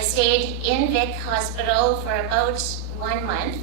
I stayed in Vic Hospital for about 1 month.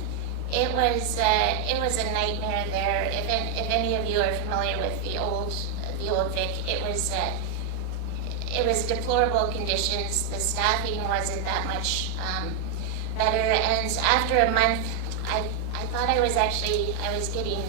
It was a nightmare there. If any of you are familiar with the old Vic, it was deplorable conditions. The staffing wasn't that much better, and after a month, I thought I was getting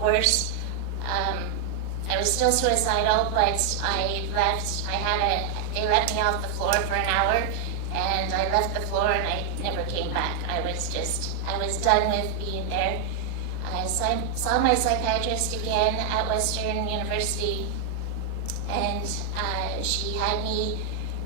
worse. I was still suicidal, but I left. They let me off the floor for an hour, and I left the floor and I never came back. I was done with being there. I saw my psychiatrist again at Western University, and she had me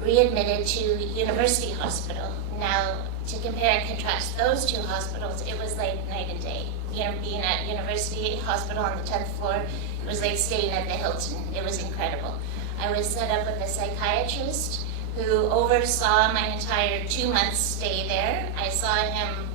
readmitted to University Hospital. Now, to compare and contrast those two hospitals, it was like night and day. You know, being at University Hospital on the 10th floor, it was like staying at the Hilton. It was incredible. I was set up with a psychiatrist who oversaw my entire 2 months stay there. I saw him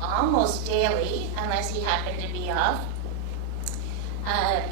almost daily, unless he happened to be off.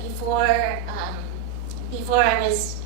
Before I was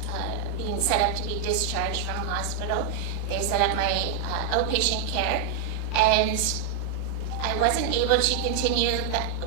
being set up to be discharged from hospital, they set up my outpatient care, and I wasn't able to continue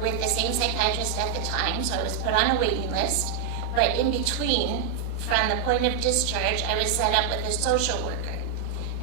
with the same psychiatrist at the time, so I was put on a waiting list. But in between, from the point of discharge, I was set up with a social worker,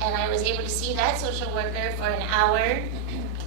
and I was able to see that social worker for an hour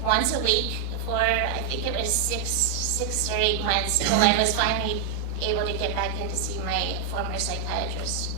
once a week for, I think it was six or 8 months, till I was finally able to get back in to see my former psychiatrist.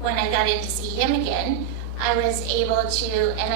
When I got in to see him again, I was able to, and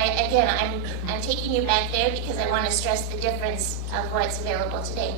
I'm taking you back there because I want to stress the difference of what's available today.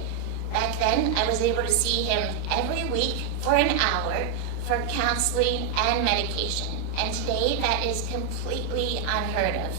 Back then, I was able to see him every week for an hour for counseling and medication. And today, that is completely unheard of,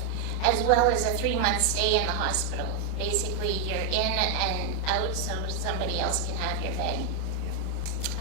as well as a 3-month stay in the hospital. Basically, you're in and out so somebody else can have your bed.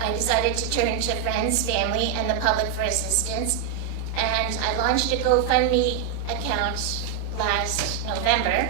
I decided to turn to friends, family, and the public for assistance, and I launched a GoFundMe account last November,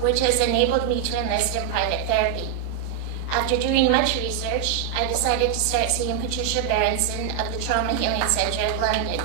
which has enabled me to enlist in private therapy. After doing much research, I decided to start seeing Patricia Berenson of the Trauma Healing Centre of London.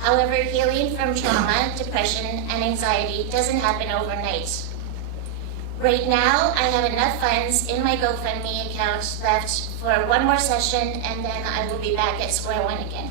However, healing from trauma, depression, and anxiety doesn't happen overnight. Right now, I have enough funds in my GoFundMe account left for one more session, and then I will be back at square one again.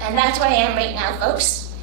And that's where I am right now, folks.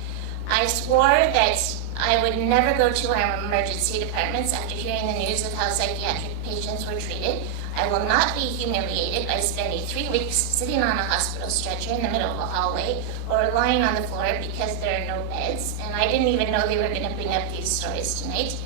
I swore that I would never go to our emergency departments after hearing the news of how psychiatric patients were treated. I will not be humiliated by spending 3 weeks sitting on a hospital stretcher in the middle of a hallway or lying on the floor because there are no beds. And I didn't even know they were going to bring up these stories tonight.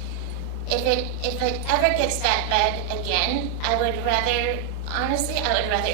If it ever gets that bad again, I would rather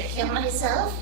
kill myself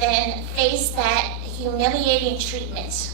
than face that humiliating treatment.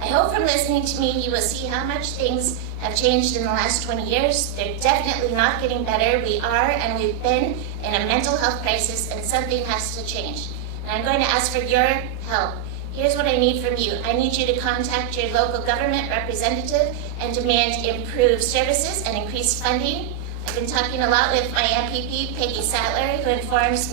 I hope from listening to me you will see how much things have changed in the last 20 years. They're definitely not getting better. We are, and we've been, in a mental health crisis, and something has to change. And I'm going to ask for your help. Here's what I need from you. I need you to contact your local government representative and demand improved services and increased funding. I've been talking a lot with my MPP, Peggy Sattler, who informs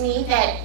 me that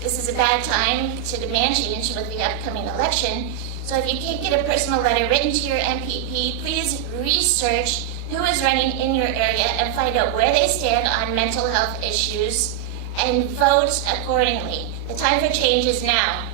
this is a bad time to demand change with the upcoming election. So if you can't get a personal letter written to your MPP, please research who is running in your area and find out where they stand on mental health issues and vote accordingly. The time for change is now.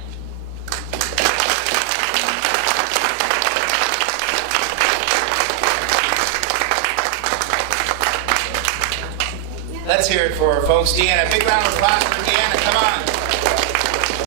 Let's hear it for her, folks. Deanna, big round of applause for Deanna. Come on.